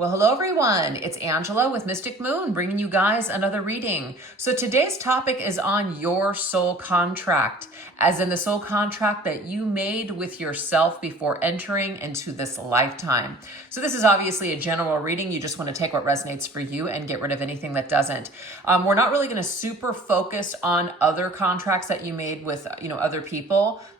Well, hello everyone. It's Angela with Mystic Moon bringing you guys another reading. So today's topic is on your soul contract, as in the soul contract that you made with yourself before entering into this lifetime. So this is obviously a general reading. You just want to take what resonates for you and get rid of anything that doesn't. We're not really going to super focus on other contracts that you made with, other people,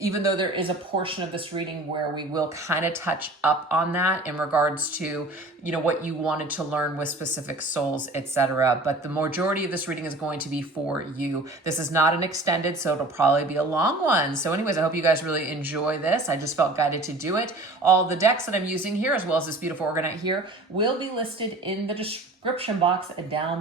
even though there is a portion of this reading where we will kind of touch up on that in regards to, what you wanted to learn with specific souls, etc. But the majority of this reading is going to be for you. This is not an extended, so it'll probably be a long one. So anyways, I hope you guys really enjoy this. I just felt guided to do it. All the decks that I'm using here, as well as this beautiful orgonite here, will be listed in the description box down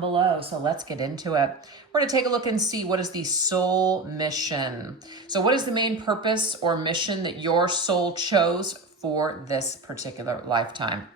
below. So let's get into it. We're going to take a look and see what is the soul mission. So what is the main purpose or mission that your soul chose for this particular lifetime?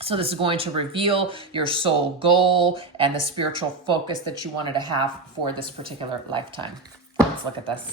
So this is going to reveal your soul goal and the spiritual focus that you wanted to have for this particular lifetime. Let's look at this.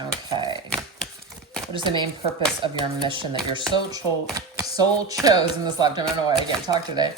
Okay. What is the main purpose of your mission that your soul chose in this lifetime? I don't know why I can't talk today.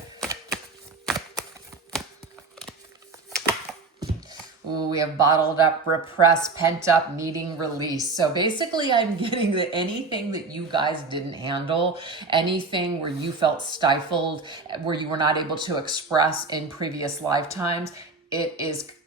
Ooh, we have bottled up, repressed, pent up, needing release. So basically I'm getting that anything that you guys didn't handle, anything where you felt stifled, where you were not able to express in previous lifetimes,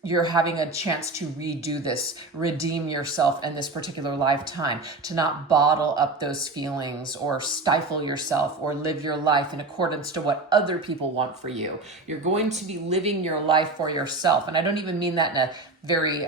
you're having a chance to redo this, redeem yourself in this particular lifetime, to not bottle up those feelings or stifle yourself or live your life in accordance to what other people want for you. You're going to be living your life for yourself. And I don't even mean that in a very,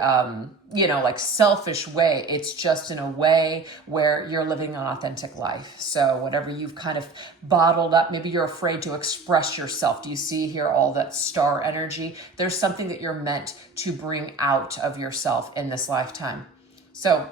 selfish way. It's just in a way where you're living an authentic life. So whatever you've kind of bottled up, maybe you're afraid to express yourself. Do you see here all that star energy? There's something that you're meant to bring out of yourself in this lifetime. So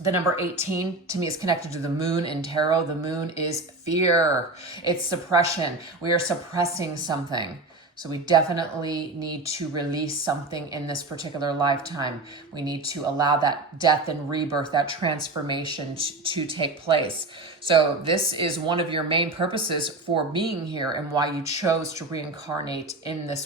the number 18 to me is connected to the moon in tarot. The moon is fear. It's suppression. We are suppressing something. So we definitely need to release something in this particular lifetime. We need to allow that death and rebirth, that transformation to take place. So this is one of your main purposes for being here and why you chose to reincarnate in this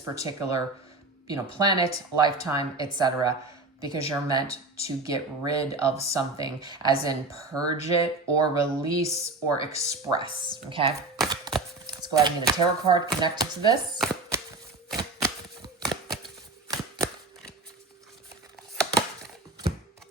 particular, planet, lifetime, etc. Because you're meant to get rid of something, as in purge it or release or express, okay? Let's go ahead and get a tarot card connected to this.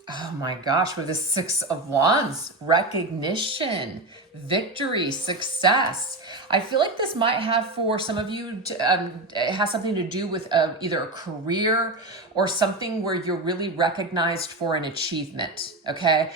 Oh my gosh, with the Six of Wands, recognition, victory, success. I feel like this might have for some of you, it has something to do with either a career or something where you're really recognized for an achievement, okay?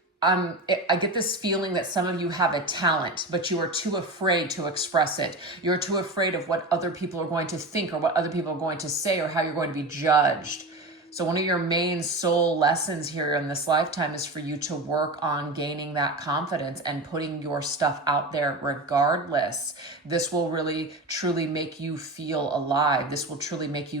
I get this feeling that some of you have a talent, but you are too afraid to express it. You're too afraid of what other people are going to think or what other people are going to say or how you're going to be judged. So one of your main soul lessons here in this lifetime is for you to work on gaining that confidence and putting your stuff out there regardless. This will really, truly make you feel alive. This will truly make you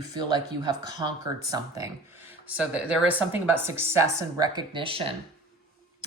feel like you have conquered something. So there is something about success and recognition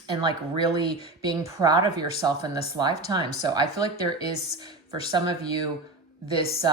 and like really being proud of yourself in this lifetime. So I feel like there is, for some of you, this,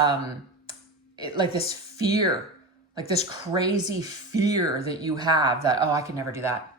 this fear, like this crazy fear that you have that, oh, I can never do that.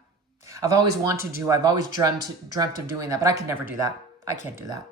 I've always wanted to, I've always dreamt of doing that, but I can never do that. I can't do that.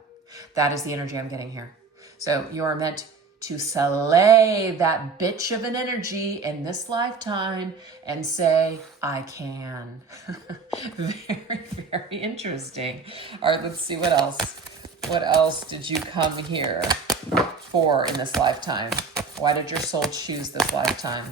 That is the energy I'm getting here. So you are meant to slay that bitch of an energy in this lifetime and say, I can. Very, very interesting. All right, let's see what else. What else did you come here for in this lifetime? Why did your soul choose this lifetime?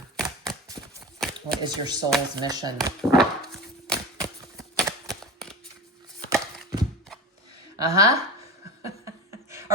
What is your soul's mission? Are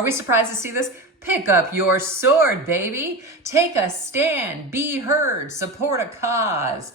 we surprised to see this? Pick up your sword, baby. Take a stand. Be heard. Support a cause.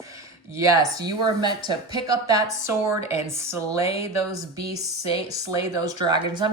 Yes, you are meant to pick up that sword and slay those beasts, slay those dragons. I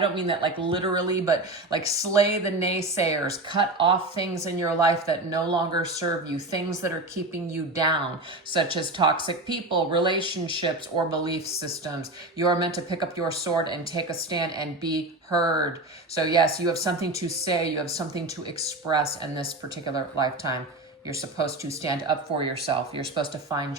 don't mean that like literally, but like slay the naysayers, cut off things in your life that no longer serve you, things that are keeping you down, such as toxic people, relationships, or belief systems. You are meant to pick up your sword and take a stand and be heard. So yes, you have something to say, you have something to express in this particular lifetime. You're supposed to stand up for yourself. You're supposed to find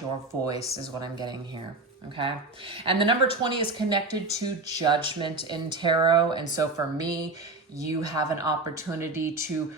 your voice is what I'm getting here, okay? And the number 20 is connected to judgment in tarot. And so for me, you have an opportunity to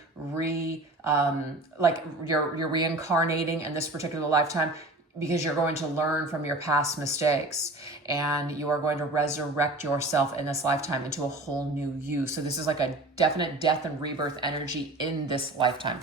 you're reincarnating in this particular lifetime because you're going to learn from your past mistakes and you are going to resurrect yourself in this lifetime into a whole new you. So this is like a definite death and rebirth energy in this lifetime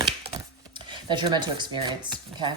that you're meant to experience, okay?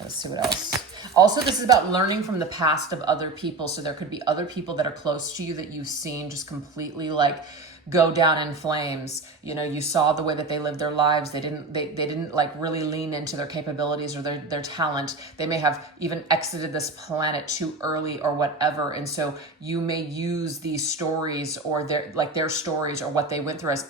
Let's see what else. Also, this is about learning from the past of other people. So there could be other people that are close to you that you've seen just completely like go down in flames. You know, you saw the way that they lived their lives. They didn't like really lean into their capabilities or their talent. They may have even exited this planet too early or whatever. And so you may use these stories or their stories or what they went through as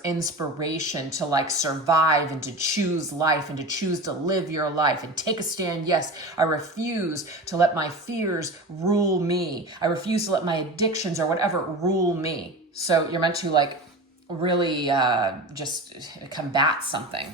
inspiration to like survive and to choose life and to choose to live your life and take a stand. Yes, I refuse to let my fears rule me. I refuse to let my addictions or whatever rule me. So you're meant to like really just combat something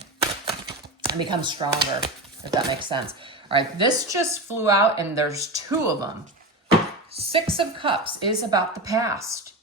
and become stronger, if that makes sense. All right, this just flew out and there's two of them. 6 of Cups is about the past.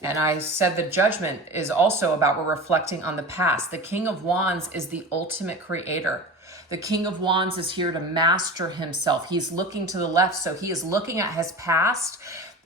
And I said the Judgment is also about we're reflecting on the past. The King of Wands is the ultimate creator. The King of Wands is here to master himself. He's looking to the left, so he is looking at his past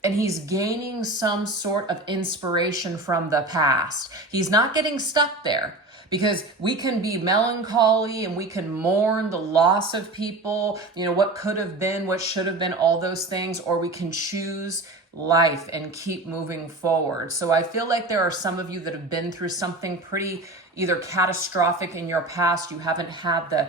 and he's gaining some sort of inspiration from the past. He's not getting stuck there because we can be melancholy and we can mourn the loss of people, you know, what could have been, what should have been, all those things, or we can choose life and keep moving forward. So I feel like there are some of you that have been through something pretty either catastrophic in your past. You haven't had the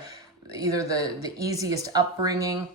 easiest upbringing.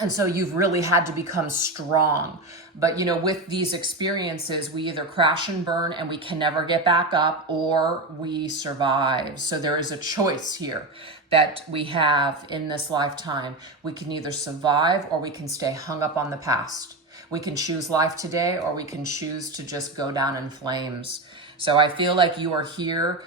And so you've really had to become strong. But, you know, with these experiences, we either crash and burn and we can never get back up, or we survive. So there is a choice here that we have in this lifetime. We can either survive or we can stay hung up on the past. We can choose life today or we can choose to just go down in flames. So I feel like you are here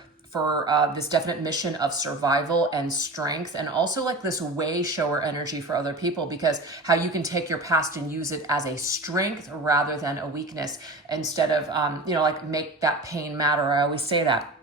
for this definite mission of survival and strength, and also like this way shower energy for other people, because how you can take your past and use it as a strength rather than a weakness, instead of, like make that pain matter. I always say that.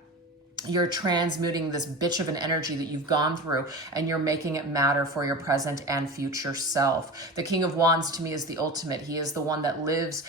You're transmuting this bitch of an energy that you've gone through and you're making it matter for your present and future self. The King of Wands to me is the ultimate. He is the one that lives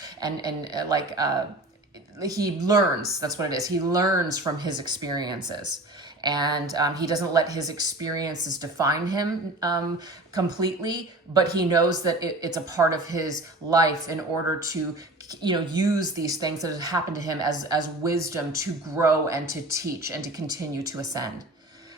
he learns. That's what it is. He learns from his experiences, and he doesn't let his experiences define him completely, but he knows that it's a part of his life in order to, use these things that have happened to him as wisdom to grow and to teach and to continue to ascend.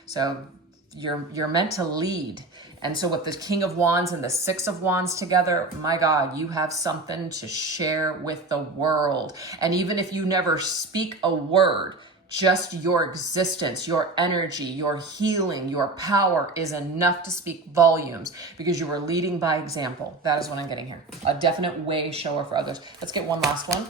So you're meant to lead. And so with the King of Wands and the 6 of Wands together, my God, you have something to share with the world. And even if you never speak a word, just your existence, your energy, your healing, your power is enough to speak volumes, because you are leading by example. That is what I'm getting here. A definite way shower for others. Let's get one last one.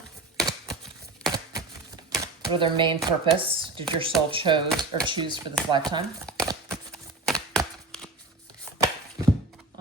What their main purpose did your soul choose for this lifetime?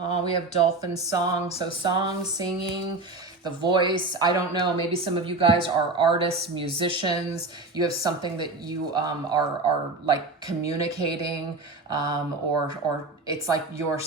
Oh, we have dolphin song. So song, singing, the voice. I don't know. Maybe some of you guys are artists, musicians. You have something that you are like communicating, or it's like your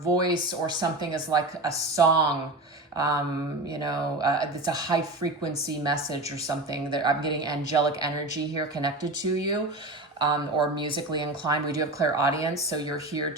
voice or something is like a song. It's a high frequency message or something. I'm getting angelic energy here connected to you. Or musically inclined. We do have clairaudience, so you're here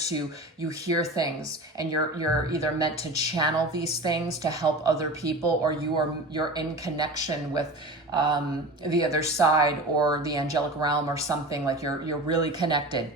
you hear things, and you're either meant to channel these things to help other people, or you're in connection with the other side or the angelic realm or something, like you're really connected.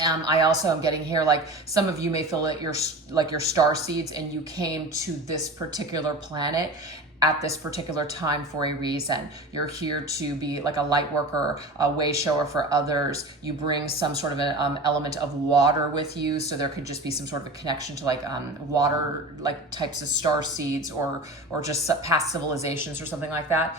I also am getting here, like some of you may feel that you're like your star seeds and you came to this particular planet at this particular time for a reason. You're here to be like a light worker, a way shower for others. You bring some sort of an element of water with you. So there could just be some sort of a connection to like water, like types of star seeds or just past civilizations or something like that.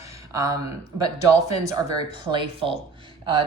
But dolphins are very playful.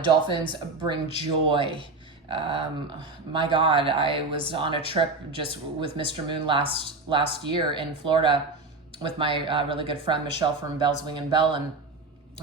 Dolphins bring joy. My God, I was on a trip just with Mr. Moon last year in Florida with my really good friend Michelle from Bell's Wing and Bell, and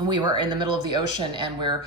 we were in the middle of the ocean, and we're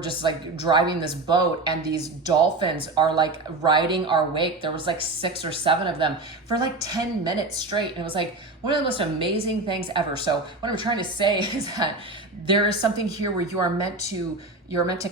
just like driving this boat, and these dolphins are like riding our wake. There was like 6 or 7 of them for like 10 minutes straight, and it was like one of the most amazing things ever. So what I'm trying to say is that there is something here where you're meant to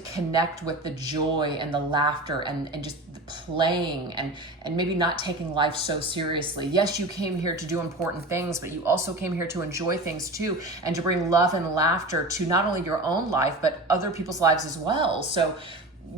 connect with the joy and the laughter and just the playing and maybe not taking life so seriously. Yes, you came here to do important things, but you also came here to enjoy things too, and to bring love and laughter to not only your own life, but other people's lives as well. So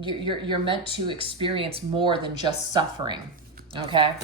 you're meant to experience more than just suffering, okay?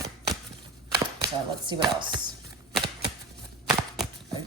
So let's see what else.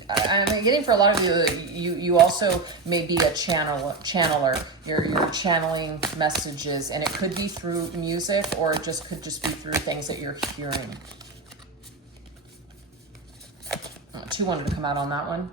I'm getting for a lot of you also may be a channeler. You're channeling messages, and it could be through music, or it could just be through things that you're hearing. 2 wanted to come out on that one.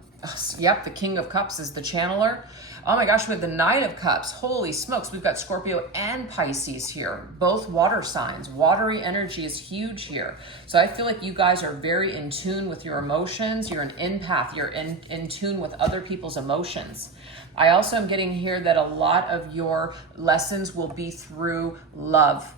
Yep, the King of Cups is the channeler. Oh my gosh, we have the Knight of Cups. Holy smokes, we've got Scorpio and Pisces here, both water signs. Watery energy is huge here. So I feel like you guys are very in tune with your emotions. You're an empath. You're in tune with other people's emotions. I also am getting here that a lot of your lessons will be through love.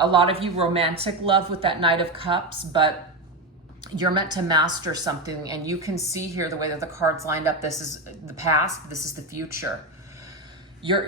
A lot of you romantic love with that Knight of Cups, but you're meant to master something, and you can see here the way that the cards lined up. This is the past, this is the future. You're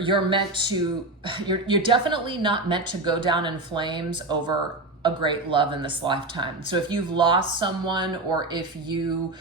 definitely not meant to go down in flames over a great love in this lifetime. So if you've lost someone, or if you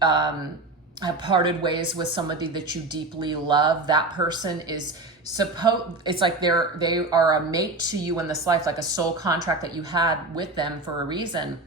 have parted ways with somebody that you deeply love, that person is it's like they are a mate to you in this life, like a soul contract that you had with them for a reason,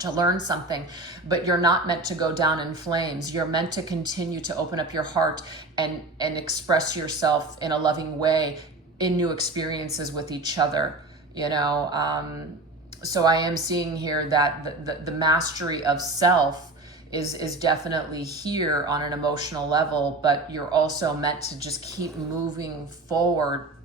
to learn something. But you're not meant to go down in flames. You're meant to continue to open up your heart and express yourself in a loving way in new experiences with each other, you know. So I am seeing here that the mastery of self is definitely here on an emotional level, but you're also meant to just keep moving forward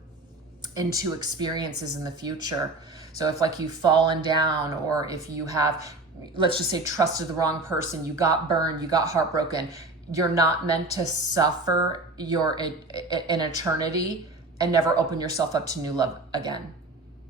into experiences in the future. So if like you've fallen down, or if you have, let's just say, trusted the wrong person, you got burned, you got heartbroken, you're not meant to suffer an eternity and never open yourself up to new love again.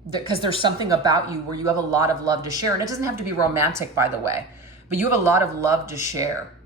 Because there's something about you where you have a lot of love to share. And it doesn't have to be romantic, by the way, but you have a lot of love to share.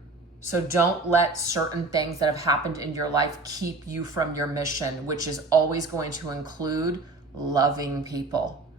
So don't let certain things that have happened in your life keep you from your mission, which is always going to include loving people,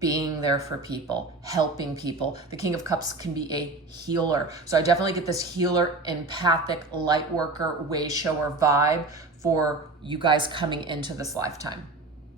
being there for people, helping people. The King of Cups can be a healer. So I definitely get this healer, empathic, light worker, way shower vibe for you guys coming into this lifetime.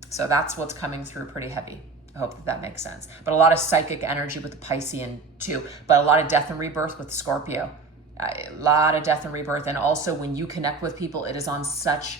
So that's what's coming through pretty heavy. I hope that makes sense. But a lot of psychic energy with the Piscean too, but a lot of death and rebirth with Scorpio. A lot of death and rebirth. And also when you connect with people, it is on such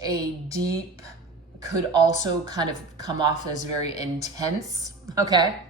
a deep, could also kind of come off as very intense, okay?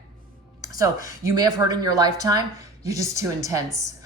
So you may have heard in your lifetime, you're just too intense.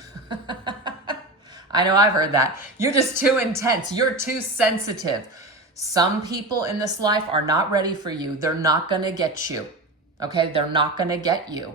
I know I've heard that. You're just too intense. You're too sensitive. Some people in this life are not ready for you. They're not gonna get you, okay? They're not gonna get you.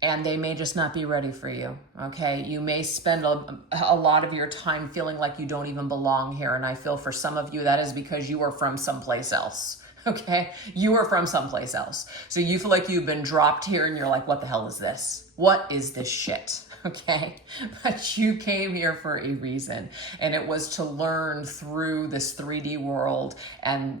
And they may just not be ready for you, okay? You may spend a lot of your time feeling like you don't even belong here. And I feel for some of you, that is because you are from someplace else, okay? You are from someplace else. So you feel like you've been dropped here and you're like, what the hell is this? What is this shit, okay? But you came here for a reason, and it was to learn through this 3D world and,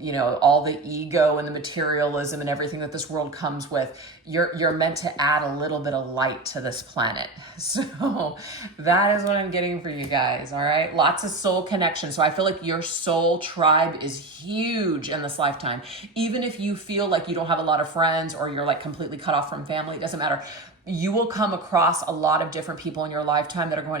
you know, all the ego and the materialism and everything that this world comes with. You're meant to add a little bit of light to this planet. So that is what I'm getting for you guys, all right? Lots of soul connection. So I feel like your soul tribe is huge in this lifetime. Even if you feel like you don't have a lot of friends or you're like completely cut off from family, it doesn't matter. You will come across a lot of different people in your lifetime that are going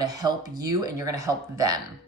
to help you, and you're going to help them.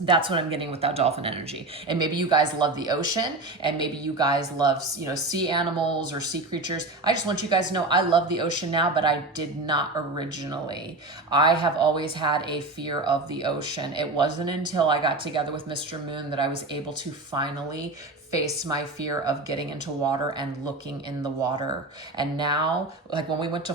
That's what I'm getting with that dolphin energy. And maybe you guys love the ocean, and maybe you guys love, you know, sea animals or sea creatures. I just want you guys to know I love the ocean now, but I did not originally. I have always had a fear of the ocean. It wasn't until I got together with Mr. Moon that I was able to finally face my fear of getting into water and looking in the water. And now, like when we went to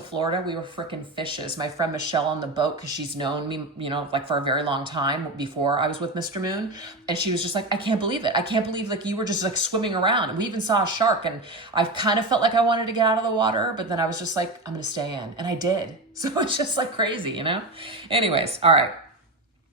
Florida, we were freaking fishes. My friend Michelle on the boat, because she's known me, you know, like for a very long time before I was with Mr. Moon. And she was just like, I can't believe it. I can't believe like you were just like swimming around. And we even saw a shark, and I kind of felt like I wanted to get out of the water, but then I was just like, I'm going to stay in. And I did. So it's just like crazy, you know? Anyways, all right.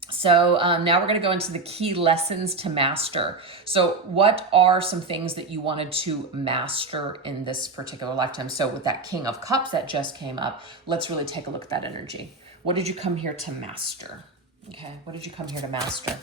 So now we're going to go into the key lessons to master. So what are some things that you wanted to master in this particular lifetime? So with that King of Cups that just came up, let's really take a look at that energy. What did you come here to master? Okay, what did you come here to master?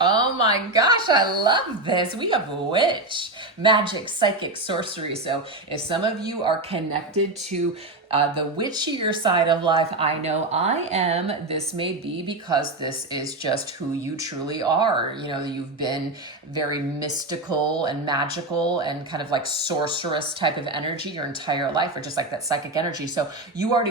Oh my gosh, I love this. We have witch, magic, psychic, sorcery. So if some of you are connected to the witchier side of life, I know I am. This may be because this is just who you truly are. You know, you've been very mystical and magical and kind of like sorceress type of energy your entire life, or just like that psychic energy. So you already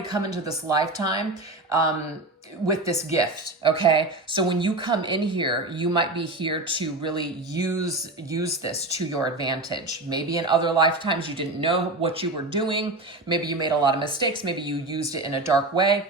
come into this lifetime with this gift, okay? So when you come in here, you might be here to really use this to your advantage. Maybe in other lifetimes you didn't know what you were doing. Maybe you made a lot of mistakes. Maybe you used it in a dark way,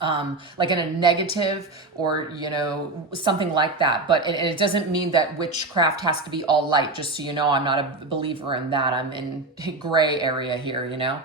like in a negative, or, you know, something like that. But it doesn't mean that witchcraft has to be all light, just so you know. I'm not a believer in that. I'm in gray area here, you know?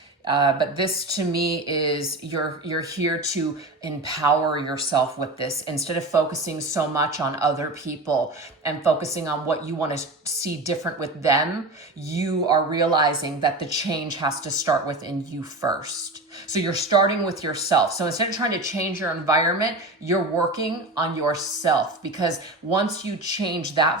But this to me is you're here to empower yourself with this, instead of focusing so much on other people and focusing on what you want to see different with them. You are realizing that the change has to start within you first. So you're starting with yourself. So instead of trying to change your environment, you're working on yourself, because once you change that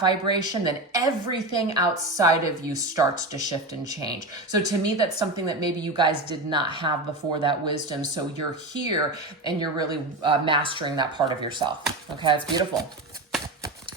vibration, then everything outside of you starts to shift and change. So to me, that's something that maybe you guys did not have before, that wisdom. So you're here and you're really mastering that part of yourself. Okay, that's beautiful.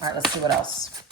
All right, let's see what else.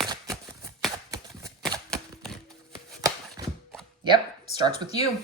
Yep, starts with you.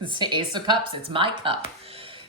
It's the Ace of Cups. It's my cup.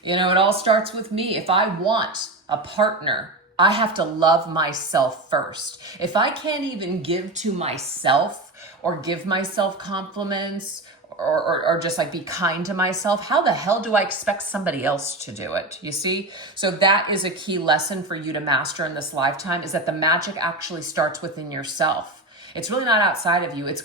You know, it all starts with me. If I want a partner, I have to love myself first. If I can't even give to myself or give myself compliments or just like be kind to myself, how the hell do I expect somebody else to do it? You see? So that is a key lesson for you to master in this lifetime, is that the magic actually starts within yourself. It's really not outside of you. It's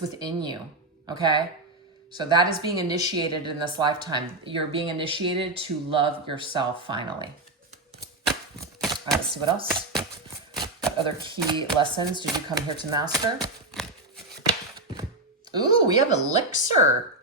within you. Okay? So that is being initiated in this lifetime. You're being initiated to love yourself finally. All right, let's see what else. What other key lessons did you come here to master? Ooh, we have elixir.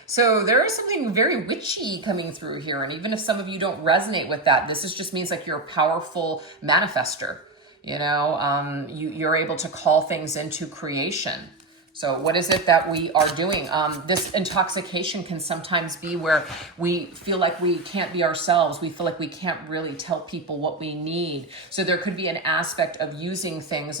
So there is something very witchy coming through here. And even if some of you don't resonate with that, this just means like you're a powerful manifester. You know, you're able to call things into creation. So what is it that we are doing? This intoxication can sometimes be where we feel like we can't be ourselves. We feel like we can't really tell people what we need. So there could be an aspect of using things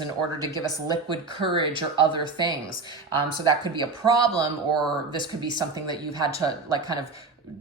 in order to give us liquid courage or other things. So that could be a problem, or this could be something that you've had to like kind of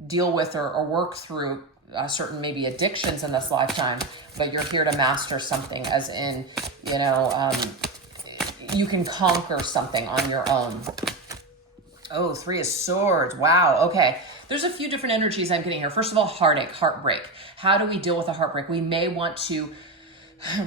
deal with or work through. Certain maybe addictions in this lifetime, but you're here to master something, as in, you know, you can conquer something on your own. Oh, Three of Swords. Wow. Okay. There's a few different energies I'm getting here. First of all, heartache, heartbreak. How do we deal with a heartbreak? We may want to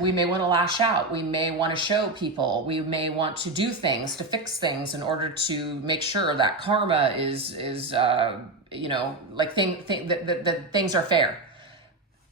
we may want to lash out. We may want to show people. We may want to do things to fix things in order to make sure that karma is like that things are fair.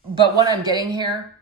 But what I'm getting here,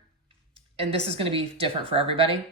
and this is going to be different for everybody,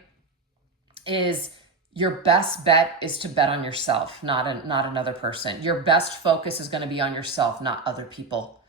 is your best bet is to bet on yourself, not another person. Your best focus is going to be on yourself, not other people.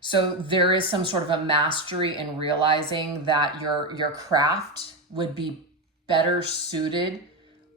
So there is some sort of a mastery in realizing that your craft would be better suited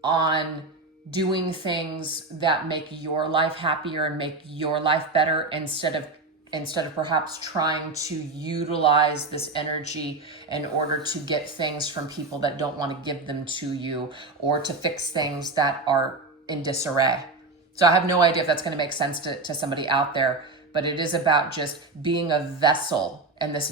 on doing things that make your life happier and make your life better instead of perhaps trying to utilize this energy in order to get things from people that don't want to give them to you, or to fix things that are in disarray. So I have no idea if that's going to make sense to somebody out there, but it is about just being a vessel, and this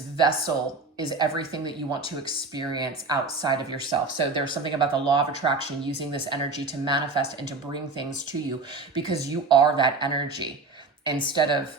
vessel is everything that you want to experience outside of yourself. So there's something about the law of attraction, using this energy to manifest and to bring things to you, because you are that energy, instead of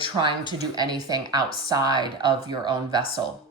trying to do anything outside of your own vessel.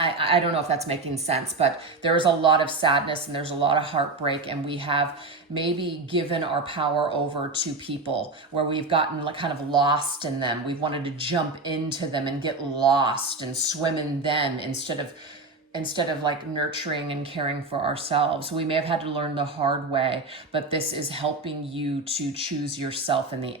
I don't know if that's making sense, but there's a lot of sadness and there's a lot of heartbreak, and we have maybe given our power over to people where we've gotten kind of lost in them. We've wanted to jump into them and get lost and swim in them instead of like nurturing and caring for ourselves. We may have had to learn the hard way, but this is helping you to choose yourself in the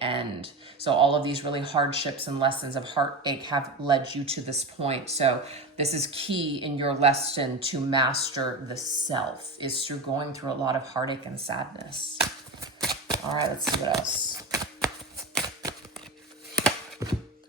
end. So all of these really hardships and lessons of heartache have led you to this point. So this is key in your lesson to master the self, is through going through a lot of heartache and sadness. All right, let's see what else.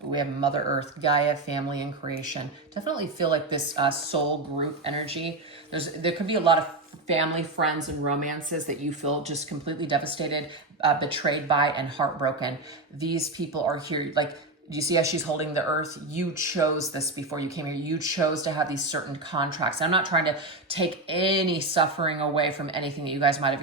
We have Mother Earth, Gaia, family, and creation. Definitely feel like this soul group energy. There could be a lot of family, friends, and romances that you feel just completely devastated, betrayed by, and heartbroken. These people are here. Like, do you see how she's holding the earth? You chose this before you came here. You chose to have these certain contracts. I'm not trying to take any suffering away from anything that you guys might have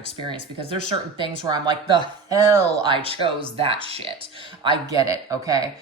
experienced, because there's certain things where I'm like, the hell I chose that shit. I get it, okay?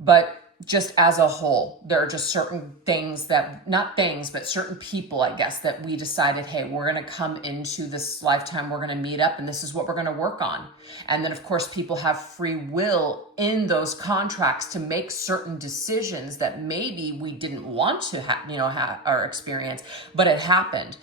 But just as a whole, there are just certain things but certain people, I guess, that we decided, hey, we're going to come into this lifetime, we're going to meet up, and this is what we're going to work on. And then, of course, people have free will in those contracts to make certain decisions that maybe we didn't want to have or experience, but it happened.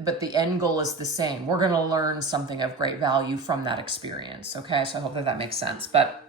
But the end goal is the same. We're going to learn something of great value from that experience. Okay, so I hope that makes sense. But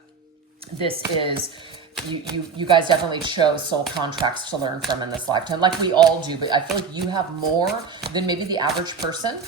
this is... You guys definitely chose soul contracts to learn from in this lifetime, like we all do, but I feel like you have more than maybe the average person,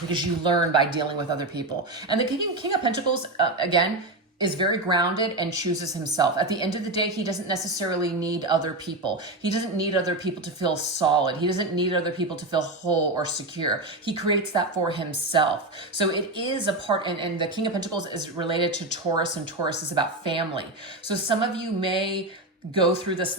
because you learn by dealing with other people. And the King of Pentacles, again, is very grounded and chooses himself. At the end of the day, he doesn't necessarily need other people. He doesn't need other people to feel solid. He doesn't need other people to feel whole or secure. He creates that for himself. So it is a part, and the King of Pentacles is related to Taurus, and Taurus is about family. So some of you may go through this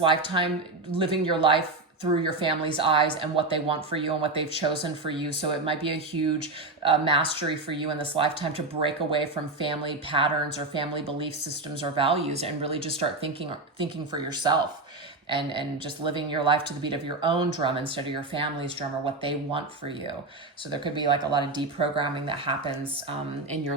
lifetime living your life through your family's eyes and what they want for you and what they've chosen for you. So it might be a huge mastery for you in this lifetime to break away from family patterns or family belief systems or values, and really just start thinking for yourself, and just living your life to the beat of your own drum instead of your family's drum or what they want for you. So there could be like a lot of deprogramming that happens in your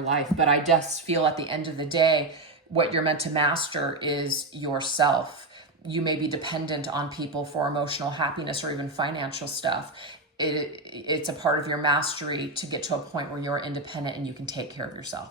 life. But I just feel at the end of the day, what you're meant to master is yourself. You may be dependent on people for emotional happiness or even financial stuff. It's a part of your mastery to get to a point where you're independent and you can take care of yourself.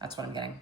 That's what I'm getting.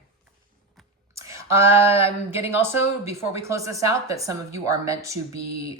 I'm getting also, before we close this out, that some of you are meant to be,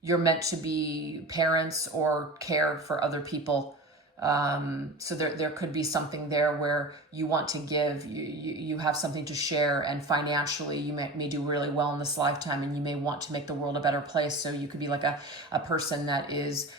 you're meant to be parents or care for other people. So there could be something there where you want to give, you have something to share, and financially you may do really well in this lifetime, and you may want to make the world a better place. So you could be like a person that is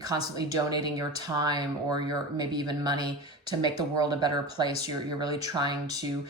constantly donating your time or your maybe even money to make the world a better place. You're really trying to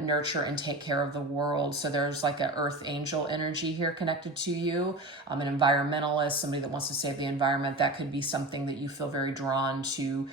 nurture and take care of the world. So there's like an earth angel energy here connected to you, an environmentalist, somebody that wants to save the environment. That could be something that you feel very drawn to,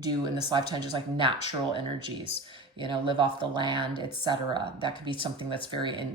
do in this lifetime, just like natural energies. live off the land, etc. That could be something that's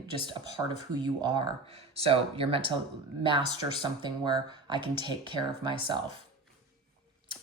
just a part of who you are. So you're meant to master something where I can take care of myself.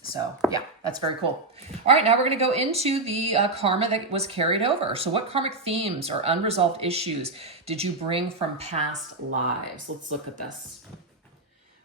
So yeah, that's very cool. All right, now we're going to go into the karma that was carried over. So what karmic themes or unresolved issues did you bring from past lives? Let's look at this.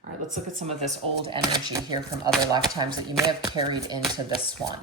All right, let's look at some of this old energy here from other lifetimes that you may have carried into this one.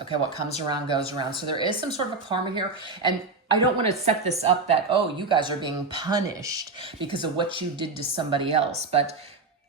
Okay, what comes around goes around. So there is some sort of a karma here. And I don't want to set this up that, oh, you guys are being punished because of what you did to somebody else. But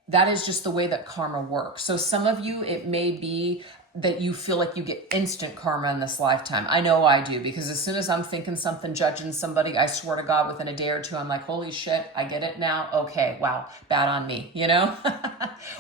that is just the way that karma works. So some of you, it may be that you feel like you get instant karma in this lifetime. I know I do, because as soon as I'm thinking something, judging somebody, I swear to God, within a day or two, I'm like, holy shit, I get it now. Okay, wow, bad on me,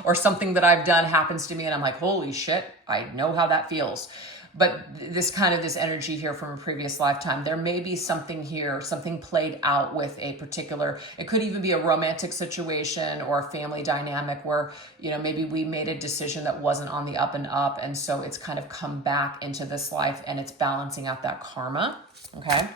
Or something that I've done happens to me and I'm like, holy shit, I know how that feels. But this energy here from a previous lifetime, there may be something here, something played out with a particular, it could even be a romantic situation or a family dynamic where, maybe we made a decision that wasn't on the up and up. And so it's kind of come back into this life and it's balancing out that karma. Okay.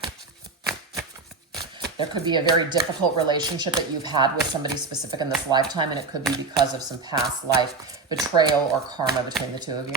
There could be a very difficult relationship that you've had with somebody specific in this lifetime. And it could be because of some past life betrayal or karma between the two of you.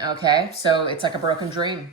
Okay, so it's like a broken dream.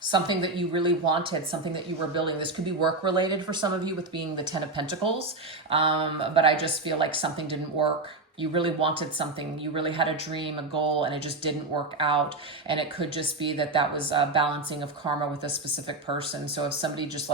Something that you really wanted, something that you were building. This could be work related for some of you with being the 10 of Pentacles. But I just feel like something didn't work. You really wanted something. You really had a dream, a goal, and it just didn't work out. And it could just be that was a balancing of karma with a specific person. So if somebody just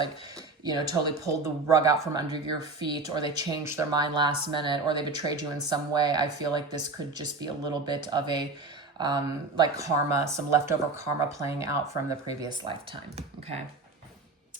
totally pulled the rug out from under your feet, or they changed their mind last minute, or they betrayed you in some way, I feel like this could just be a little bit of a karma, some leftover karma playing out from the previous lifetime. Okay.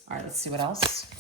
All right, let's see what else.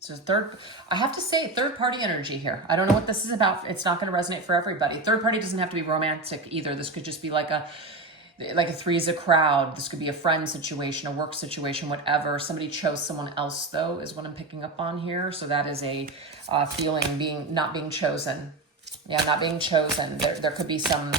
So I have to say third party energy here. I don't know what this is about. It's not going to resonate for everybody. Third party doesn't have to be romantic either. This could just be like a three's a crowd. This could be a friend situation, a work situation, whatever. Somebody chose someone else, though, is what I'm picking up on here. So that is a feeling not being chosen. Yeah, not being chosen. There could be some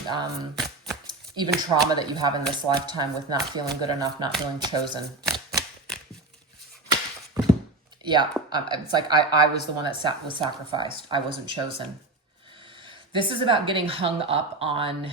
even trauma that you have in this lifetime with not feeling good enough, not feeling chosen. Yeah, it's like I was the one that was sacrificed. I wasn't chosen. This is about getting hung up on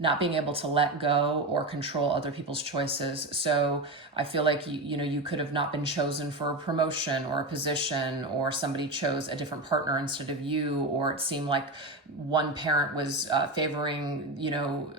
not being able to let go or control other people's choices. So I feel like you could have not been chosen for a promotion or a position, or somebody chose a different partner instead of you, or it seemed like one parent was favoring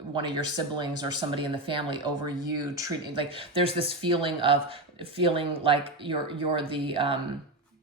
one of your siblings or somebody in the family over you. Treating like there's this feeling like you're the kind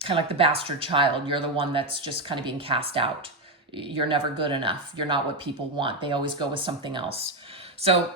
of like the bastard child. You're the one that's just kind of being cast out. You're never good enough. You're not what people want. They always go with something else. So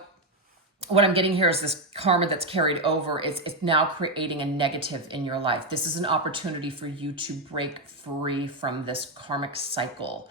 what I'm getting here is this karma that's carried over. It's now creating a negative in your life. This is an opportunity for you to break free from this karmic cycle.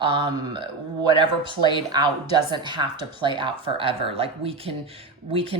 Whatever played out doesn't have to play out forever. Like we can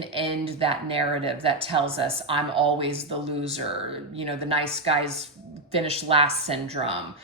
end that narrative that tells us I'm always the loser. The nice guys finish last syndrome.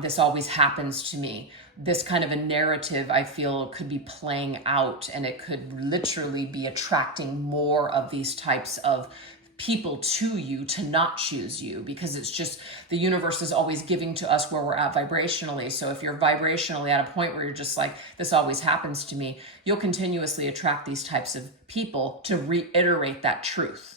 This always happens to me. This kind of a narrative, I feel, could be playing out, and it could literally be attracting more of these types of people to you to not choose you, because it's just the universe is always giving to us where we're at vibrationally. So if you're vibrationally at a point where you're just like, this always happens to me, you'll continuously attract these types of people to reiterate that truth.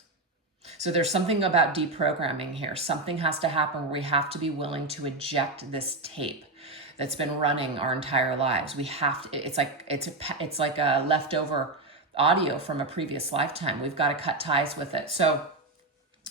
So there's something about deprogramming here. Something has to happen where we have to be willing to eject this tape that's been running our entire lives. We have to, it's like a leftover audio from a previous lifetime. We've got to cut ties with it. So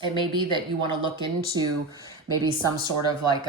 it may be that you want to look into maybe some sort of like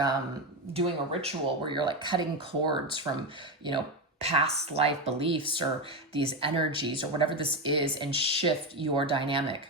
doing a ritual where you're like cutting cords from, past life beliefs or these energies or whatever this is, and shift your dynamic.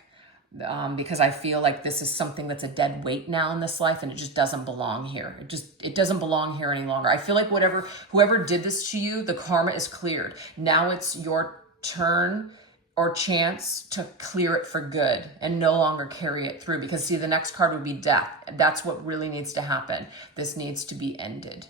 Because I feel like this is something that's a dead weight now in this life, and it just doesn't belong here. It doesn't belong here any longer. I feel like whoever did this to you, the karma is cleared. Now it's your turn or chance to clear it for good and no longer carry it through. Because see, the next card would be death. That's what really needs to happen. This needs to be ended.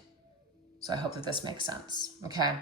So I hope that this makes sense, okay?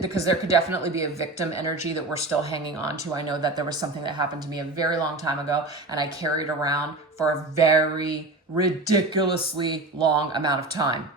Because there could definitely be a victim energy that we're still hanging on to. I know that there was something that happened to me a very long time ago, and I carried around for a very ridiculously long amount of time.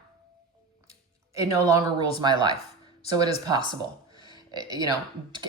It no longer rules my life. So it is possible. You know,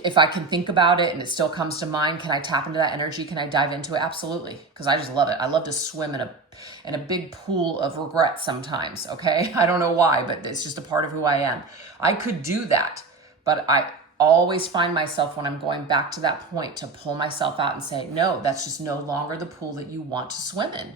if I can think about it and it still comes to mind, can I tap into that energy? Can I dive into it? Absolutely. Because I just love it. I love to swim in a big pool of regret sometimes. Okay. I don't know why, but it's just a part of who I am. I could do that, but I always find myself when I'm going back to that point to pull myself out and say, no, that's just no longer the pool that you want to swim in.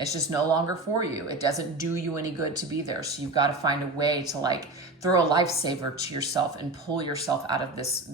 It's just no longer for you. It doesn't do you any good to be there. So you've got to find a way to like throw a lifesaver to yourself and pull yourself out of this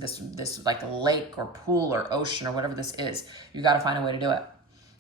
like lake or pool or ocean or whatever this is. You got to find a way to do it.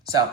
So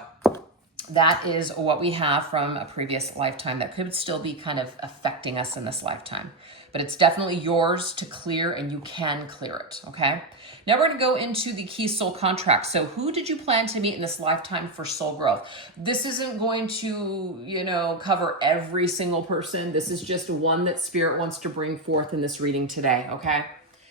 that is what we have from a previous lifetime that could still be kind of affecting us in this lifetime. But it's definitely yours to clear, and you can clear it, okay? Now we're going to go into the key soul contract. So who did you plan to meet in this lifetime for soul growth? This isn't going to, you know, cover every single person. This is just one that Spirit wants to bring forth in this reading today, okay?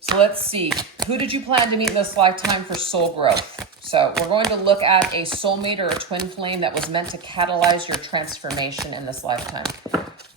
So let's see. Who did you plan to meet in this lifetime for soul growth? So we're going to look at a soulmate or a twin flame that was meant to catalyze your transformation in this lifetime.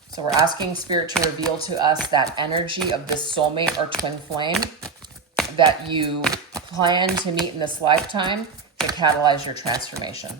So we're asking Spirit to reveal to us that energy of this soulmate or twin flame that you plan to meet in this lifetime to catalyze your transformation.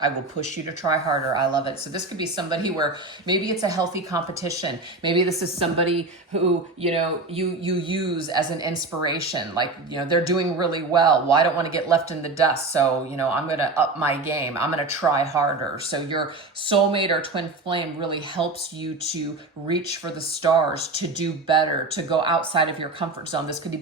I will push you to try harder. I love it. So this could be somebody where maybe it's a healthy competition. Maybe this is somebody who, you know, you use as an inspiration. Like, you know, they're doing really well. Well, I don't want to get left in the dust. So, you know, I'm going to up my game. I'm going to try harder. So your soulmate or twin flame really helps you to reach for the stars, to do better, to go outside of your comfort zone. This could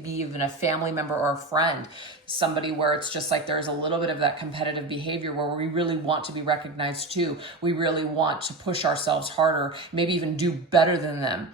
be even a family member or a friend. Somebody where it's just like there's a little bit of that competitive behavior where we really want to be recognized too. We really want to push ourselves harder, maybe even do better than them.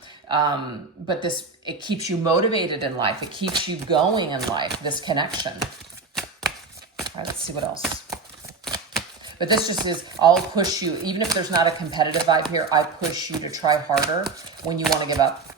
But it keeps you motivated in life. It keeps you going in life, this connection. All right, let's see what else. But this just is, I'll push you, even if there's not a competitive vibe here, I push you to try harder when you want to give up.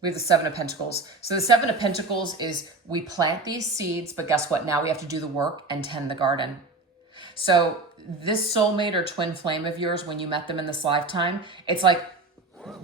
We have the Seven of Pentacles. So the Seven of Pentacles is we plant these seeds, but guess what? Now we have to do the work and tend the garden. So this soulmate or twin flame of yours, when you met them in this lifetime, it's like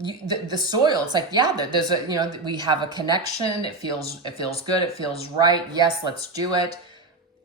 the soil. It's like, yeah, there's a, you know, we have a connection. It feels good. It feels right. Yes, let's do it.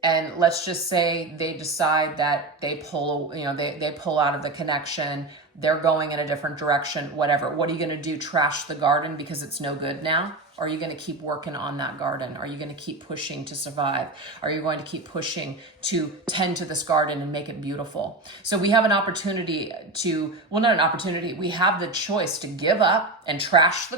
And let's just say they decide that they pull, you know, they pull out of the connection. They're going in a different direction, whatever. What are you going to do? Trash the garden because it's no good now? Or are you going to keep working on that garden? Are you going to keep pushing to survive? Are you going to keep pushing to tend to this garden and make it beautiful? So we have an opportunity to, well, not an opportunity. We have the choice to give up and trash the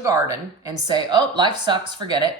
garden and say, oh, life sucks. Forget it.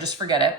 Just forget it.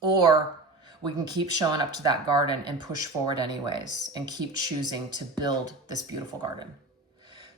Or we can keep showing up to that garden and push forward anyways and keep choosing to build this beautiful garden.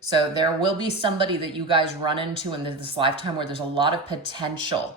So there will be somebody that you guys run into in this lifetime where there's a lot of potential,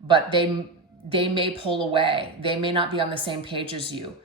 but they may pull away. They may not be on the same page as you.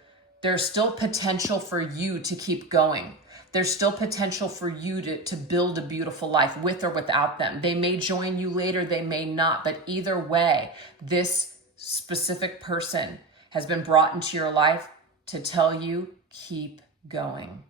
There's still potential for you to keep going. There's still potential for you to build a beautiful life with or without them. They may join you later, they may not, but either way, this specific person has been brought into your life to tell you, keep going.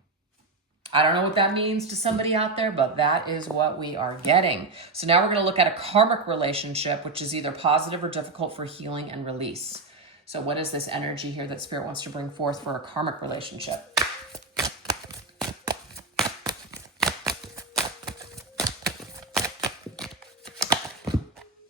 I don't know what that means to somebody out there, but that is what we are getting. So now we're going to look at a karmic relationship, which is either positive or difficult for healing and release. So what is this energy here that Spirit wants to bring forth for a karmic relationship?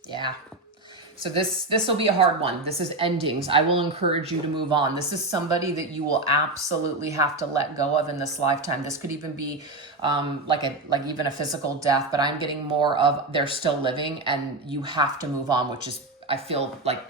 Yeah. So this will be a hard one. This is endings. I will encourage you to move on. This is somebody that you will absolutely have to let go of in this lifetime. This could even be like even a physical death, but I'm getting more of they're still living and you have to move on, which is, I feel like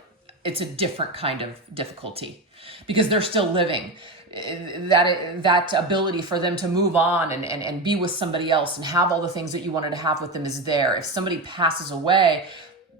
it's a different kind of difficulty because they're still living. that ability for them to move on and be with somebody else and have all the things that you wanted to have with them is there. If somebody passes away,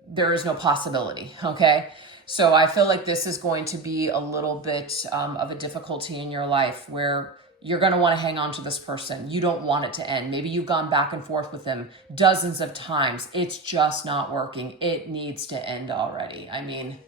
there is no possibility, okay? So I feel like this is going to be a little bit of a difficulty in your life where you're going to want to hang on to this person. You don't want it to end. Maybe you've gone back and forth with them dozens of times. It's just not working. It needs to end already. I mean,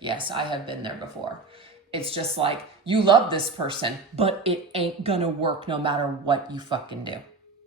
yes, I have been there before. It's just like, you love this person, but it ain't gonna work no matter what you fucking do.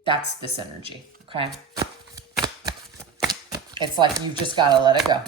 That's this energy, okay? It's like you've just gotta let it go.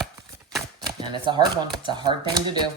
And it's a hard one. It's a hard thing to do.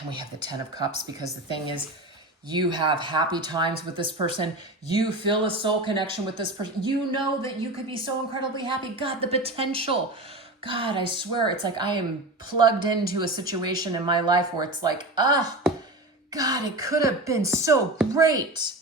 And we have the 10 of Cups because the thing is, you have happy times with this person. You feel a soul connection with this person. You know that you could be so incredibly happy. God, the potential. God, I swear, it's like I am plugged into a situation in my life where it's like, God, it could have been so great.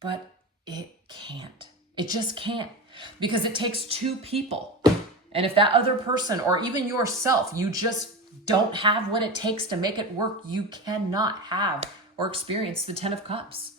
But it can't. It just can't. Because it takes two people. And if that other person, or even yourself, you just don't have what it takes to make it work, you cannot have or experience the 10 of Cups.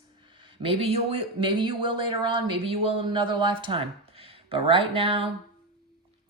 Maybe you will later on. Maybe you will in another lifetime. But right now,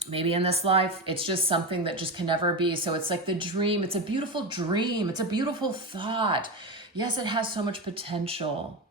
maybe in this life, it's just something that just can never be. So it's like the dream. It's a beautiful dream. It's a beautiful thought. Yes, it has so much potential.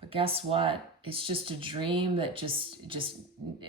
But guess what? It's just a dream that just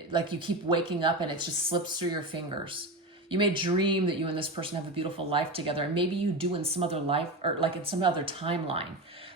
like you keep waking up and it just slips through your fingers. You may dream that you and this person have a beautiful life together. And maybe you do in some other life or like in some other timeline.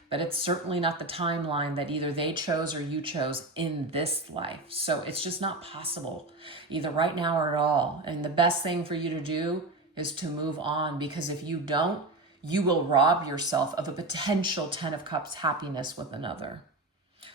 But it's certainly not the timeline that either they chose or you chose in this life. So it's just not possible, either right now or at all. And the best thing for you to do is to move on, because if you don't, you will rob yourself of a potential 10 of Cups happiness with another.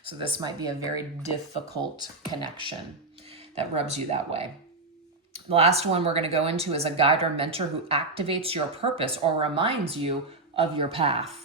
So this might be a very difficult connection that rubs you that way. The last one we're going to go into is a guide or mentor who activates your purpose or reminds you of your path.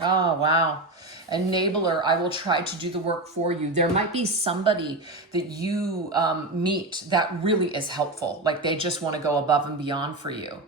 Oh, wow. Enabler, I will try to do the work for you. There might be somebody that you meet that really is helpful. Like they just want to go above and beyond for you.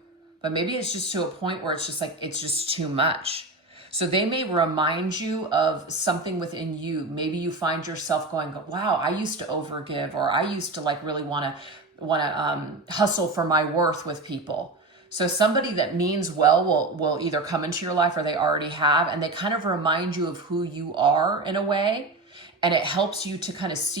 But maybe it's just to a point where it's just like, it's just too much. So they may remind you of something within you. Maybe you find yourself going, wow, I used to overgive, or I used to like really want to hustle for my worth with people. So somebody that means well will either come into your life or they already have, and they kind of remind you of who you are in a way, and it helps you to kind of see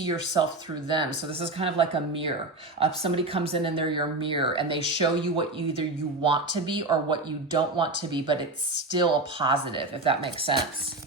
yourself through them. So this is kind of like a mirror. Somebody comes in and they're your mirror, and they show you what either you want to be or what you don't want to be, but it's still a positive, if that makes sense.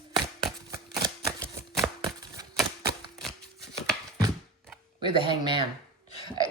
We have the Hangman.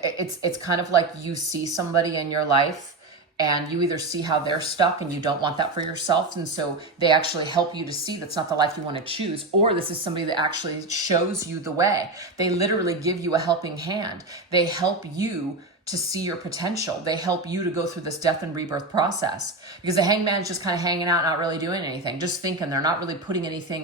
It's kind of like you see somebody in your life, and you either see how they're stuck and you don't want that for yourself, and so they actually help you to see that's not the life you want to choose, or this is somebody that actually shows you the way. They literally give you a helping hand. They help you to see your potential. They help you to go through this death and rebirth process, because the Hangman is just kind of hanging out, not really doing anything, just thinking. They're not really putting anything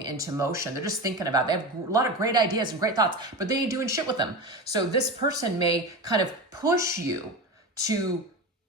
into motion. They're just thinking about it. They have a lot of great ideas and great thoughts, but they ain't doing shit with them. So this person may kind of push you to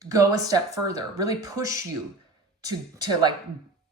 go a step further, really push you to like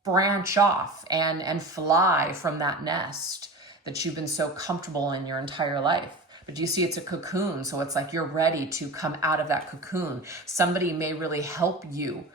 branch off and fly from that nest that you've been so comfortable in your entire life. But you see, it's a cocoon. So it's like you're ready to come out of that cocoon. Somebody may really help you,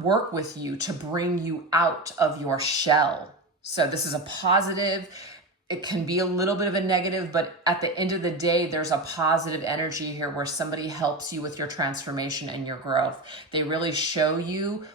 work with you to bring you out of your shell. So this is a positive. It can be a little bit of a negative, but at the end of the day, there's a positive energy here where somebody helps you with your transformation and your growth. They really show you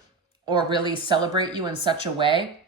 or really celebrate you in such a way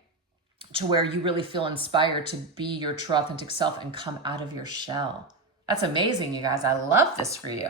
to where you really feel inspired to be your true authentic self and come out of your shell. That's amazing, you guys. I love this for you.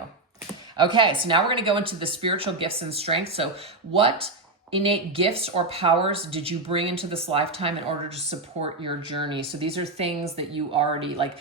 Okay, so now we're going to go into the spiritual gifts and strengths. So what innate gifts or powers did you bring into this lifetime in order to support your journey? So these are things that you already like,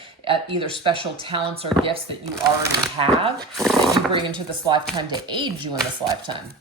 either special talents or gifts that you already have that you bring into this lifetime to aid you in this lifetime.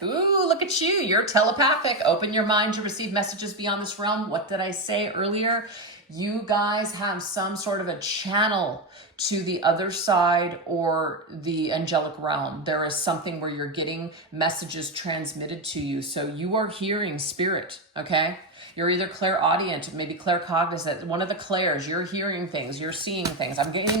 Ooh, look at you. You're telepathic. Open your mind to receive messages beyond this realm. What did I say earlier? You guys have some sort of a channel to the other side or the angelic realm. There is something where you're getting messages transmitted to you. So you are hearing spirit, okay? You're either clairaudient, maybe claircognizant, one of the clairs. You're hearing things, you're seeing things. I'm getting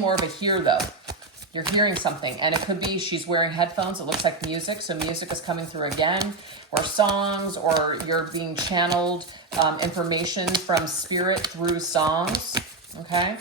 more of a hear though. You're hearing something, and it could be she's wearing headphones. It looks like music, so music is coming through again, or songs, or you're being channeled information from spirit through songs, okay?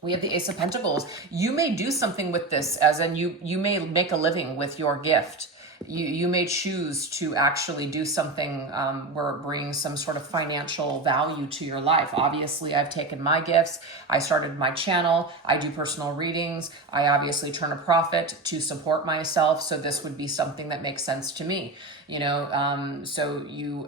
We have the Ace of Pentacles. You may do something with this, as in you may make a living with your gift. You may choose to actually do something where it brings some sort of financial value to your life. Obviously, I've taken my gifts. I started my channel. I do personal readings. I obviously turn a profit to support myself. So this would be something that makes sense to me. You know, so you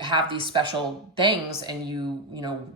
have these special things and you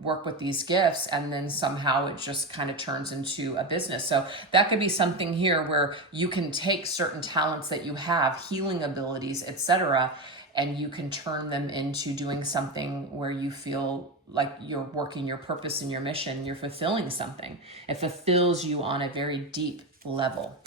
work with these gifts, and then somehow it just kind of turns into a business. So that could be something here where you can take certain talents that you have, healing abilities, etc., and you can turn them into doing something where you feel like you're working your purpose and your mission, you're fulfilling something. It fulfills you on a very deep level.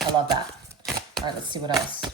I love that. All right, let's see what else.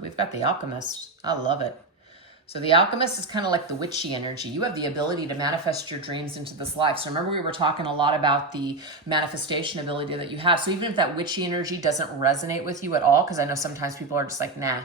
We've got the Alchemist. I love it. So the Alchemist is kind of like the witchy energy. You have the ability to manifest your dreams into this life. So remember, we were talking a lot about the manifestation ability that you have. So even if that witchy energy doesn't resonate with you at all, because I know sometimes people are just like, nah,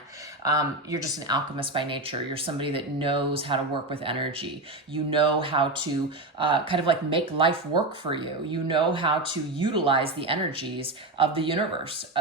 you're just an alchemist by nature. You're somebody that knows how to work with energy. You know how to kind of like make life work for you. You know how to utilize the energies of the universe,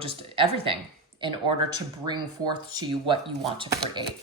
just everything, in order to bring forth to you what you want to create.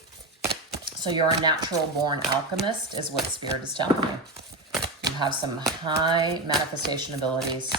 So you're a natural born alchemist is what Spirit is telling you. You have some high manifestation abilities.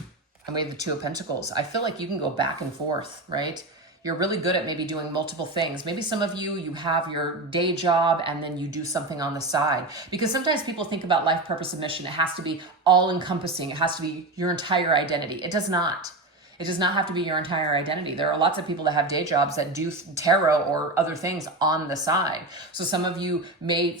And we have the Two of Pentacles. I feel like you can go back and forth, right? You're really good at maybe doing multiple things. Maybe some of you have your day job and then you do something on the side. Because sometimes people think about life purpose and mission. It has to be all encompassing. It has to be your entire identity. It does not. It does not have to be your entire identity. There are lots of people that have day jobs that do tarot or other things on the side. So some of you may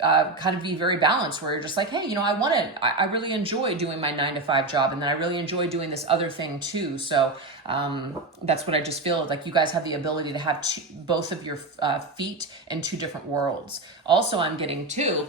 kind of be very balanced, where you're just like, hey, I really enjoy doing my 9-to-5 job, and then I really enjoy doing this other thing too. So that's what I just feel like. You guys have the ability to have both of your feet in two different worlds. Also, I'm getting too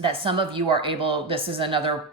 that some of you are able, this is another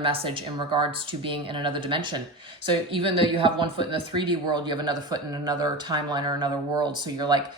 message in regards to being in another dimension. So even though you have one foot in the 3D world, you have another foot in another timeline or another world. So you're like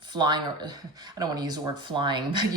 flying, or I don't want to use the word flying, but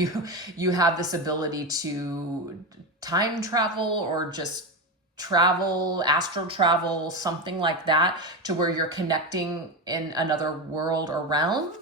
you have this ability to time travel or just travel, astral travel, something like that, to where you're connecting in another world or realm.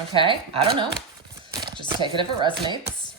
Okay, I don't know. Just take it if it resonates.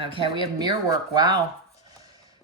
Okay, we have mirror work. Wow.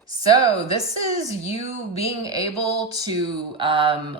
So this is you being able to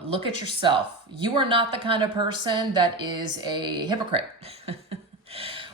look at yourself. You are not the kind of person that is a hypocrite.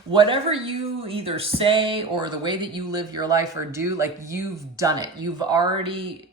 Whatever you either say or the way that you live your life or do, like, you've done it. You've already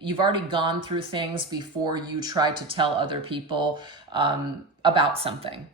gone through things before you try to tell other people about something.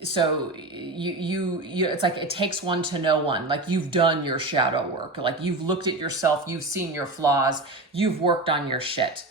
So you it's like it takes one to know one. Like, you've done your shadow work. Like, you've looked at yourself, you've seen your flaws, you've worked on your shit.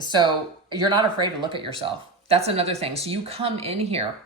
So you're not afraid to look at yourself. That's another thing. So you come in here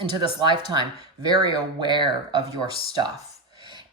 into this lifetime very aware of your stuff,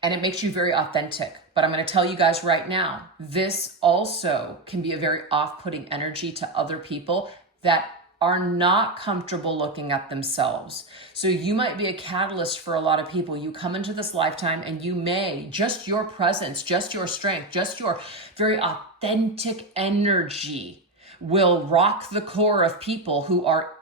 and it makes you very authentic. But I'm going to tell you guys right now, this also can be a very off-putting energy to other people that are not comfortable looking at themselves. So you might be a catalyst for a lot of people. You come into this lifetime and you may, just your presence, just your strength, just your very authentic energy will rock the core of people who are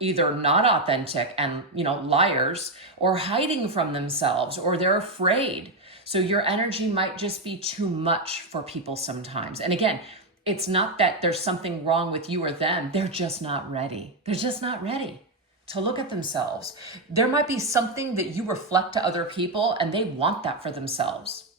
either not authentic and, liars, or hiding from themselves, or they're afraid. So your energy might just be too much for people sometimes. And again, it's not that there's something wrong with you or them. They're just not ready. They're just not ready to look at themselves. There might be something that you reflect to other people and they want that for themselves.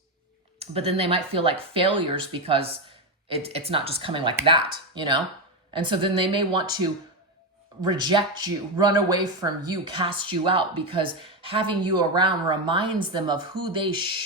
but then they might feel like failures because it's not just coming like that, you know? And so then they may want to reject you, run away from you, cast you out, because having you around reminds them of who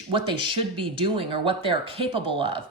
what they should be doing or what they're capable of.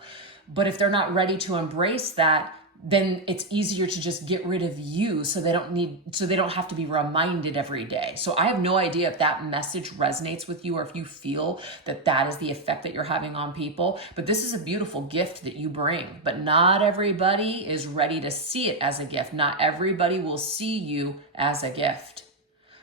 But if they're not ready to embrace that, then it's easier to just get rid of you so they don't have to be reminded every day. So I have no idea if that message resonates with you or if you feel that that is the effect that you're having on people. But this is a beautiful gift that you bring. But not everybody is ready to see it as a gift. Not everybody will see you as a gift.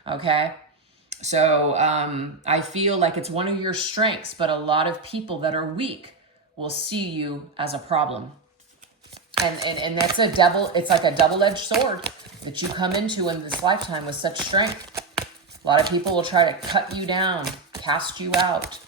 Okay? So I feel like it's one of your strengths, but a lot of people that are weak will see you as a problem. And that's it's like a double-edged sword that you come into in this lifetime with such strength. A lot of people will try to cut you down, cast you out.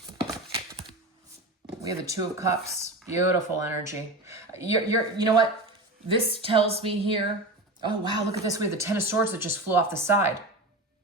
We have the Two of Cups. Beautiful energy. You know what? This tells me here, oh wow, look at this. We have the Ten of Swords that just flew off the side.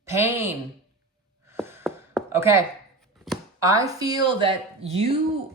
Pain. Okay. I feel that you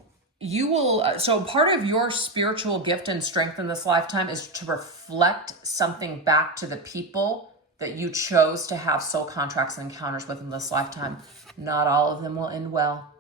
will, so part of your spiritual gift and strength in this lifetime is to reflect something back to the people that you chose to have soul contracts and encounters with in this lifetime. Not all of them will end well.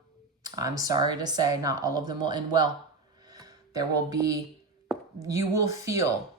I'm sorry to say, not all of them will end well. You will feel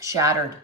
shattered.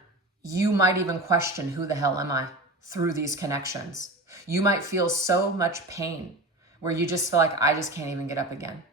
You might even question, who the hell am I, through these connections. You might feel so much pain where you just feel like, I just can't even get up again.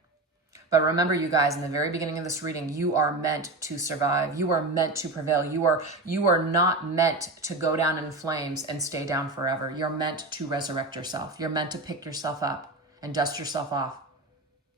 But remember, you guys, in the very beginning of this reading, you are meant to survive. You are meant to prevail. You are not meant to go down in flames and stay down forever. You're meant to resurrect yourself. You're meant to pick yourself up and dust yourself off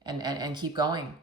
and keep going.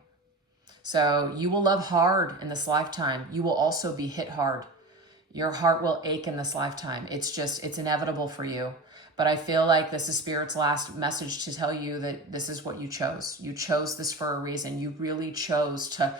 So you will love hard in this lifetime. You will also be hit hard. Your heart will ache in this lifetime. It's inevitable for you. But I feel like this is Spirit's last message to tell you that this is what you chose. You chose this for a reason. You really chose to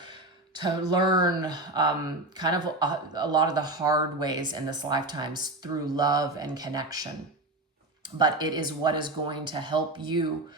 learn kind of a lot of the hard ways in this lifetime through love and connection. But it is what is going to help you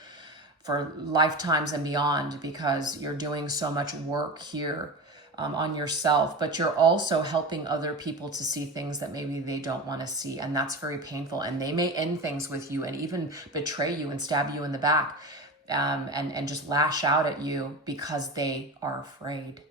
for lifetimes and beyond, because you're doing so much work here on yourself, but you're also helping other people to see things that maybe they don't want to see. And that's very painful. And they may end things with you and even betray you and stab you in the back and just lash out at you because they are afraid.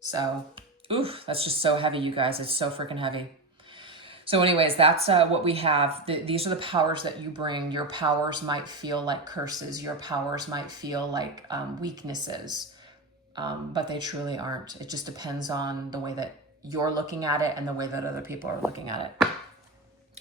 So, oof, that's just so heavy, you guys. It's so freaking heavy. So anyways, that's what we have. These are the powers that you bring. Your powers might feel like curses. Your powers might feel like weaknesses. But they truly aren't. It just depends on the way that you're looking at it and the way that other people are looking at it.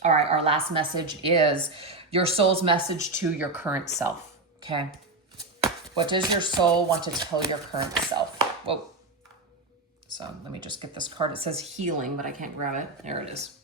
All right, our last message is your soul's message to your current self, okay? What does your soul want to tell your current self? Whoa. So let me just get this card. It says healing, but I can't grab it. There it is.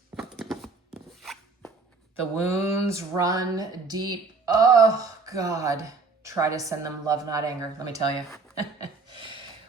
The wounds run deep. Oh, God. Try to send them love, not anger. Let me tell you.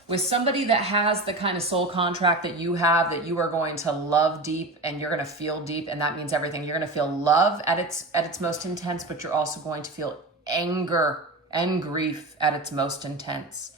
With somebody that has the kind of soul contract that you have, that you are going to love deep and you're going to feel deep, and that means everything. You're going to feel love at its most intense, but you're also going to feel anger and grief at its most intense.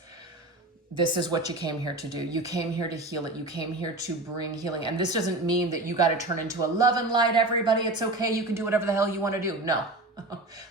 This is what you came here to do. You came here to heal it. You came here to bring healing. And this doesn't mean that you got to turn into a love and light everybody. It's okay. You can do whatever the hell you want to do. No,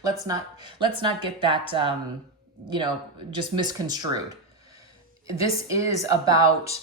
let's not get that, just misconstrued. This is about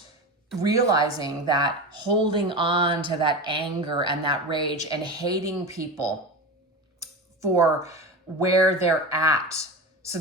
realizing that holding on to that anger and that rage and hating people for where they're at. So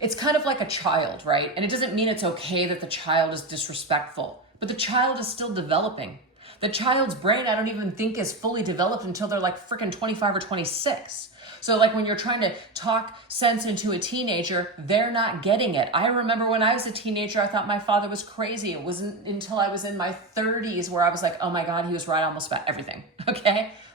it's kind of like a child, right? And it doesn't mean it's okay that the child is disrespectful, but the child is still developing. The child's brain, I don't even think, is fully developed until they're like freaking 25 or 26. So like when you're trying to talk sense into a teenager, they're not getting it. I remember when I was a teenager, I thought my father was crazy. It wasn't until I was in my 30s where I was like, oh my God, he was right almost about everything. Okay?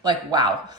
Like, wow.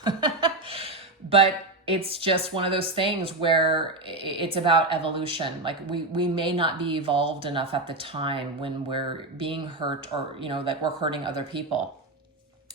But it's just one of those things where it's about evolution. Like we may not be evolved enough at the time when we're being hurt or, that we're hurting other people.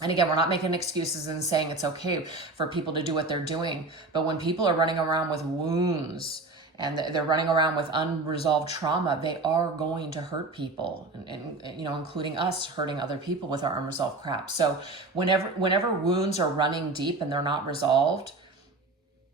And again, we're not making excuses and saying it's okay for people to do what they're doing. But when people are running around with wounds and they're running around with unresolved trauma, they are going to hurt people, and you know, including us hurting other people with our unresolved crap. So whenever wounds are running deep and they're not resolved,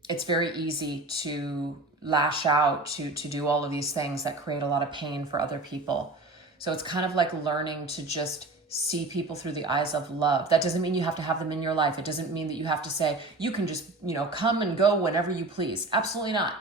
it's very easy to lash out, to do all of these things that create a lot of pain for other people. So it's kind of like learning to just see people through the eyes of love. That doesn't mean you have to have them in your life. It doesn't mean that you have to say, you can just, you know, come and go whenever you please. Absolutely not.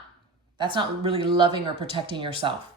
That's not really loving or protecting yourself.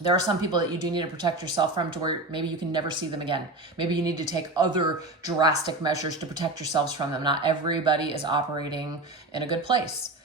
There are some people that you do need to protect yourself from, to where maybe you can never see them again. Maybe you need to take other drastic measures to protect yourselves from them. Not everybody is operating in a good place.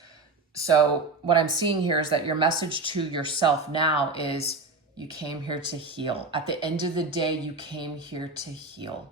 So what I'm seeing here is that your message to yourself now is, you came here to heal. At the end of the day, you came here to heal.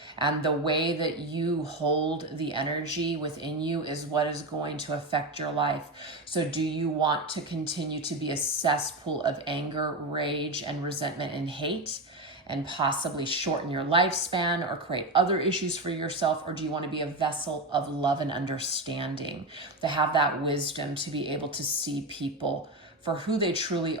And the way that you hold the energy within you is what is going to affect your life. So do you want to continue to be a cesspool of anger, rage, and resentment and hate, and possibly shorten your lifespan or create other issues for yourself? Or do you want to be a vessel of love and understanding, to have that wisdom to be able to see people for who they truly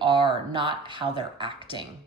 are, not how they're acting?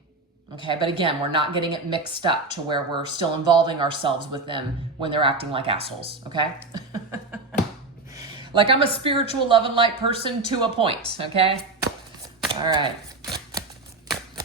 Okay, but again, we're not getting it mixed up to where we're still involving ourselves with them when they're acting like assholes, okay? Like, I'm a spiritual love and light person to a point, okay? All right,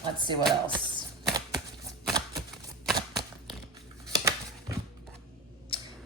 let's see what else.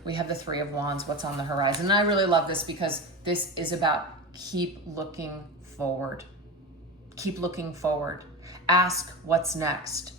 We have the Three of Wands, what's on the horizon. And I really love this because this is about keep looking forward. Keep looking forward. Ask what's next.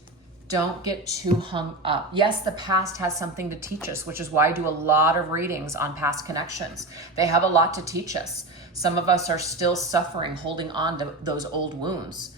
Don't get too hung up. Yes, the past has something to teach us, which is why I do a lot of readings on past connections. They have a lot to teach us. Some of us are still suffering, holding on to those old wounds.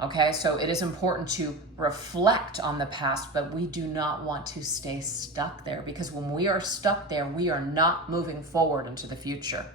Okay, so it is important to reflect on the past, but we do not want to stay stuck there, because when we are stuck there, we are not moving forward into the future.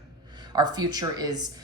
Our future is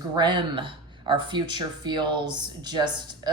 grim. Our future feels just,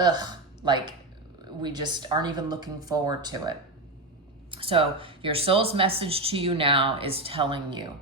like we just aren't even looking forward to it. So your soul's message to you now is telling you,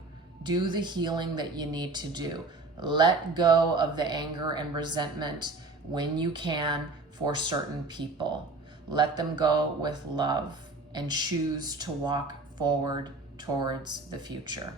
do the healing that you need to do. Let go of the anger and resentment when you can for certain people. Let them go with love and choose to walk forward towards the future.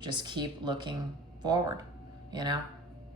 Just keep looking forward, you know?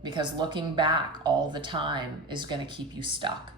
Because looking back all the time is going to keep you stuck.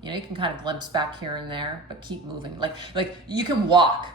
You know, you can kind of glimpse back here and there, but keep moving. Like you can walk,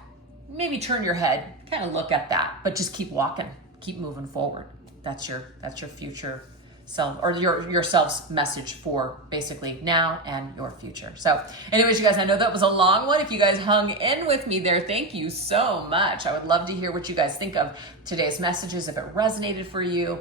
maybe turn your head, kind of look at that, but just keep walking, keep moving forward. That's your future self, or your self's message for basically now and your future. So anyways, you guys, I know that was a long one. If you guys hung in with me there, thank you so much. I would love to hear what you guys think of today's messages, if it resonated for you.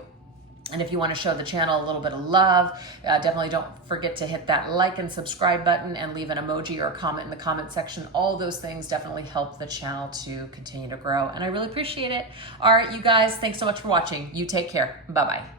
And if you want to show the channel a little bit of love, definitely don't forget to hit that like and subscribe button, and leave an emoji or a comment in the comment section. All those things definitely help the channel to continue to grow, and I really appreciate it. All right, you guys, thanks so much for watching. You take care. Bye-bye.